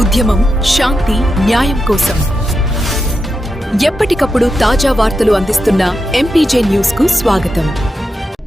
ఉద్యమం శాంతి న్యాయం కోసం ఎప్పటికప్పుడు తాజా వార్తలు అందిస్తున్న ఎంపీజే న్యూస్ కు స్వాగతం.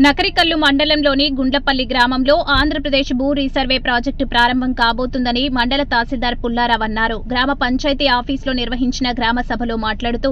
నకరికల్లు మండలంలోని గుండ్లపల్లి గ్రామంలో ఆంధ్రప్రదేశ్ భూ రీసర్వే ప్రాజెక్టు ప్రారంభం కాబోతుందని మండల తహసీల్దార్ పుల్లారావు అన్నారు. గ్రామ పంచాయతీ ఆఫీసులో నిర్వహించిన గ్రామ సభలో మాట్లాడుతూ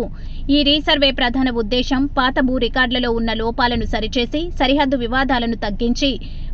ఈ రీసర్వే ప్రధాన ఉద్దేశం పాత భూ రికార్డులలో ఉన్న లోపాలను సరిచేసి సరిహద్దు వివాదాలను తగ్గించి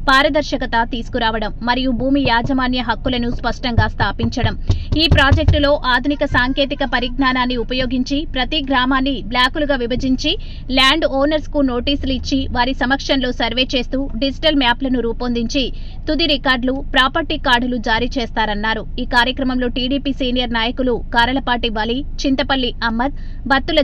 పారదర్శకత తీసుకురావడం మరియు భూమి యాజమాన్య హక్కులను స్పష్టంగా స్థాపించడం. ఈ ప్రాజెక్టులో ఆధునిక సాంకేతిక పరిజ్ఞానాన్ని ఉపయోగించి ప్రతి గ్రామాన్ని బ్లాకులుగా విభజించి ల్యాండ్ ఓనర్స్ కు నోటీసులు ఇచ్చి వారి సమక్షంలో సర్వే చేస్తూ డిజిటల్ మ్యాప్లను రూపొందించి తుది రికార్డులు ప్రాపర్టీ కార్డులు జారీ చేస్తారన్నారు. ఈ కార్యక్రమంలో టీడీపీ సీనియర్ నాయకులు కారలపాటి వలి, చింతపల్లి అహ్మద్, బత్తుల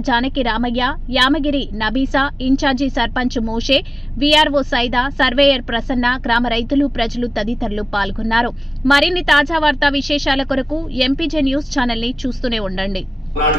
జానకి రామయ్య, యామగిరి నబీసా, ఇన్ఛార్జి సర్పంచ్ మోషే, వీఆర్ఓ సైదా, సర్వేయర్ ప్రసన్న, గ్రామ రైతులు, ప్రజలు తదితరులు పాల్గొన్నారు. మరిన్ని తాజా వార్తా విశేషాల కొరకు ఎంపీజే న్యూస్ ఛానల్ ని చూస్తూనే ఉండండి.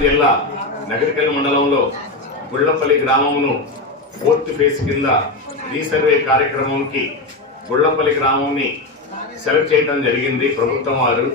జిల్లా నగరికల్ మండలంలో గుళ్లపల్లి గ్రామంను ఫోర్త్ ఫేజ్ కింద రీసర్వే కార్యక్రమంకి గుళ్లపల్లి గ్రామంని సెలెక్ట్ చేయడం జరిగింది. ప్రభుత్వం వారు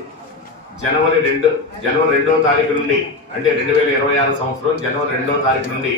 జనవరి 2వ తారీఖు నుండి అంటే 2026 సంవత్సరం జనవరి 2వ తారీఖు నుండి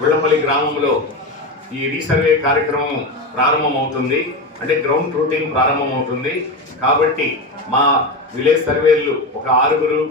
గుళ్లపల్లి గ్రామంలో ఈ రీసర్వే కార్యక్రమం ప్రారంభమవుతుంది. అంటే గ్రౌండ్ ట్రూటింగ్ ప్రారంభమవుతుంది. కాబట్టి మా విలేజ్ సర్వేలు ఒక 6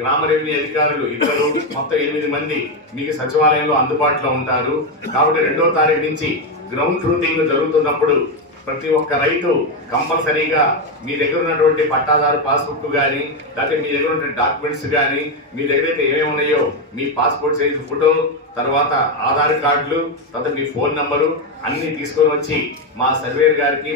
గ్రామ రెవెన్యూ అధికారులు 2 మొత్తం 8 మంది మీకు సచివాలయంలో అందుబాటులో ఉంటారు. కాబట్టి 2వ తారీఖు నుంచి గ్రౌండ్ ట్రూటింగ్ జరుగుతున్నప్పుడు ప్రతి ఒక్క రైతు కంపల్సరీగా మీ దగ్గర ఉన్నటువంటి పట్టాదారు పాస్బుక్ కానీ లేకపోతే మీ దగ్గర ఉన్న డాక్యుమెంట్స్ కానీ మీ దగ్గర అయితే ఏమేమి ఉన్నాయో మీ పాస్పోర్ట్ సైజు ఫోటో, తర్వాత ఆధార్ కార్డులు, తర్వాత మీ ఫోన్ నంబరు అన్ని తీసుకొని వచ్చి మా సర్వేయర్ గారికి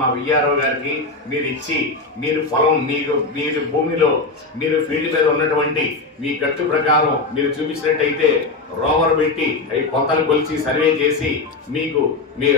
మా విఆర్ఓ గారికి మీరు ఇచ్చి మీరు పొలం మీరు భూమిలో మీరు ఫీల్డ్ మీద ఉన్నటువంటి మీ గట్టు ప్రకారం మీరు చూపించినట్టయితే రోవర్ పెట్టి అవి కొలతలు కొలిచి సర్వే చేసి మీకు మీ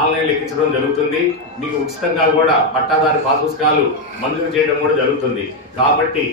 ఆన్లైన్ లెక్కించడం జరుగుతుంది. మీకు ఉచితంగా కూడా పట్టాదారు పాస్ పుస్తకాలు మంజూరు చేయడం కూడా జరుగుతుంది. కాబట్టి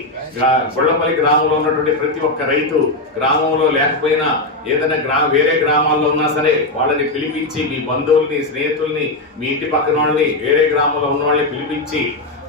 గుళ్లపల్లి గ్రామంలో ఉన్నటువంటి ప్రతి ఒక్క రైతు గ్రామంలో లేకపోయినా ఏదైనా వేరే గ్రామాల్లో ఉన్నా సరే వాళ్ళని పిలిపించి మీ బంధువుల్ని, స్నేహితుల్ని, మీ ఇంటి పక్కన వాళ్ళని, వేరే గ్రామంలో ఉన్న వాళ్ళని పిలిపించి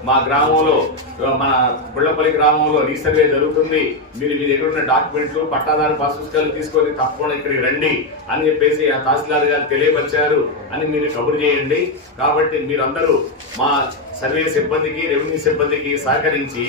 మా గ్రామంలో మన గుళ్లపల్లి గ్రామంలో రీసర్వే జరుగుతుంది, మీరు మీ దగ్గర ఉన్న డాక్యుమెంట్లు పట్టాదారు పాస్ పుస్తకాలు తీసుకొని తప్పకుండా ఇక్కడికి రండి అని చెప్పేసి ఆ తహసీల్దార్ గారు తెలియపరిచారు అని మీరు కబురు చేయండి. కాబట్టి మీరందరూ మా సర్వే సిబ్బందికి, రెవెన్యూ సిబ్బందికి సహకరించి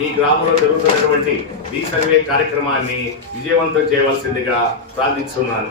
మీ గ్రామంలో జరుగుతున్నటువంటి రీసర్వే కార్యక్రమాన్ని విజయవంతం చేయవలసిందిగా ప్రార్థిస్తున్నాను.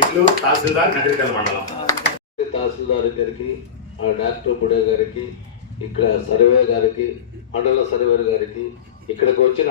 ఇట్లు తహసీల్దార్ నగరికల్ మండలం. తహసీల్దార్ గారికి, డాక్టర్ బుడే గారికి, ఇక్కడ సర్వే గారికి, మండల సర్వేర్ గారికి, ఇక్కడికి వచ్చిన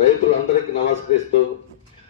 రైతులందరికీ నమస్కరిస్తూ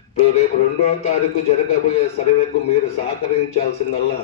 ఇప్పుడు రేపు 2వ తారీఖు జరగబోయే సర్వేకు మీరు సహకరించాల్సిందల్లా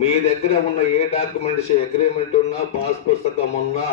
మీ దగ్గర ఉన్న ఏ డాక్యుమెంట్స్, అగ్రిమెంట్ ఉన్నా, పాస్ పుస్తకం ఉన్నా,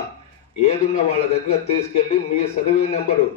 ఏదున్నా వాళ్ళ దగ్గర తీసుకెళ్ళి మీ సర్వే నెంబరు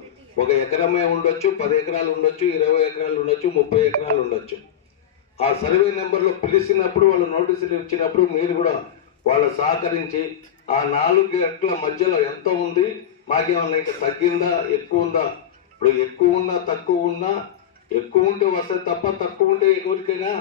1 ఎకరమే ఉండొచ్చు, 10 ఎకరాలు ఉండొచ్చు, 20 ఎకరాలు ఉండొచ్చు, 30 ఎకరాలు ఉండొచ్చు. ఆ సర్వే నెంబర్లో పిలిచినప్పుడు వాళ్ళు నోటీసులు ఇచ్చినప్పుడు మీరు కూడా వాళ్ళు సహకరించి ఆ 4 గంటల మధ్యలో ఎంత ఉంది, మాకేమన్నా ఇంకా తగ్గిందా, ఎక్కువ ఉందా, ఇప్పుడు ఎక్కువ ఉన్నా తక్కువ ఉన్నా, ఎక్కువ ఉంటే వస్తే తప్ప తక్కువ ఉంటే ఎవరికైనా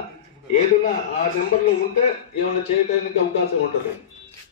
ఏదైనా ఆ నెంబర్లో ఉంటే ఏమైనా చేయడానికి అవకాశం ఉంటుంది.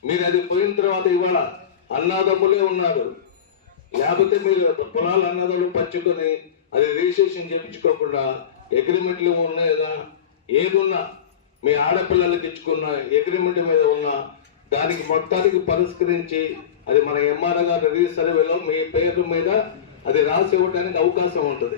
మీరు అది పోయిన తర్వాత ఇవాళ అన్నదమ్ములే ఉన్నారు, లేకపోతే మీరు పొలాలు అన్నదమ్ములు పంచుకొని అది రిజిస్ట్రేషన్ చేయించుకోకుండా అగ్రిమెంట్లు ఉన్నాయా, ఏదున్నా మీ ఆడపిల్లలకి ఇచ్చుకున్న అగ్రిమెంట్ మీద ఉన్న దానికి మొత్తానికి పరిష్కరించి అది మన ఎంఆర్ఓ గారి రీసర్వేలో మీ పేర్ల మీద అది రాసి ఇవ్వడానికి అవకాశం ఉంటుంది.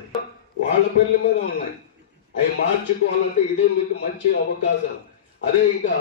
వాళ్ళ పేర్ల మీద ఉన్నాయి, అవి మార్చుకోవాలంటే ఇదే మీకు మంచి అవకాశం. అదే ఇంకా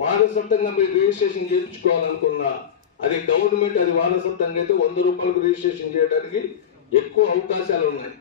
వారసత్వంగా మీరు రిజిస్ట్రేషన్ చేయించుకోవాలనుకున్నా అది గవర్నమెంట్ అది వారసత్వంగా అయితే 100 రూపాయలకు రిజిస్ట్రేషన్ చేయడానికి ఎక్కువ అవకాశాలు ఉన్నాయి.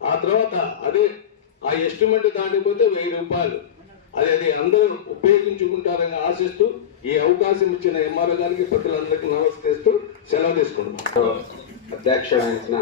ఆ తర్వాత అదే ఆ ఎస్టిమేట్ దాటిపోతే 1000 రూపాయలు. అది అందరూ ఉపయోగించుకుంటారని ఆశిస్తూ ఈ అవకాశం ఇచ్చిన ఎంఆర్ఓ గారికి, ప్రజలందరికీ నమస్కరిస్తూ సెలవు తీసుకుంటున్నాం. అధ్యక్ష వహించిన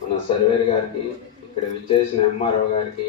మన సర్వేర్ గారికి, ఇక్కడ విచ్చేసిన ఎంఆర్ఓ గారికి,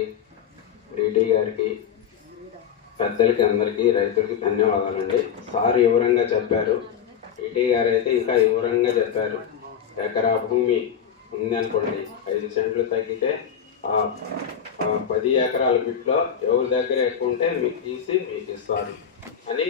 డిటి గారికి, పెద్దలకి, అందరికీ, రైతులకి ధన్యవాదాలండి. సార్ వివరంగా చెప్పారు. డిటి గారు అయితే ఇంకా వివరంగా చెప్పారు. ఎకరా భూమి ఉంది అనుకోండి, 5 సెంట్లు తగ్గితే 10 ఎకరాల బిట్లో ఎవరి దగ్గర ఎక్కువ ఉంటే మీకు తీసి మీకు ఇస్తారు అని.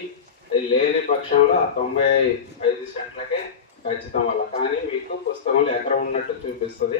అది లేని పక్షంలో 95 సెంట్లకే ఖచ్చితం వల్ల. కానీ మీకు పుస్తకంలో ఎకరం ఉన్నట్టు చూపిస్తుంది,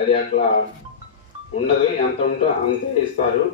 అది అట్లా ఉండదు, ఎంత ఉంటో అంతే ఇస్తారు.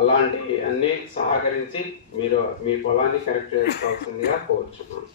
అలాంటి అన్నీ సహకరించి మీరు మీ పొలాన్ని కరెక్ట్ చేసుకోవాల్సిందిగా కోరుచున్నాను.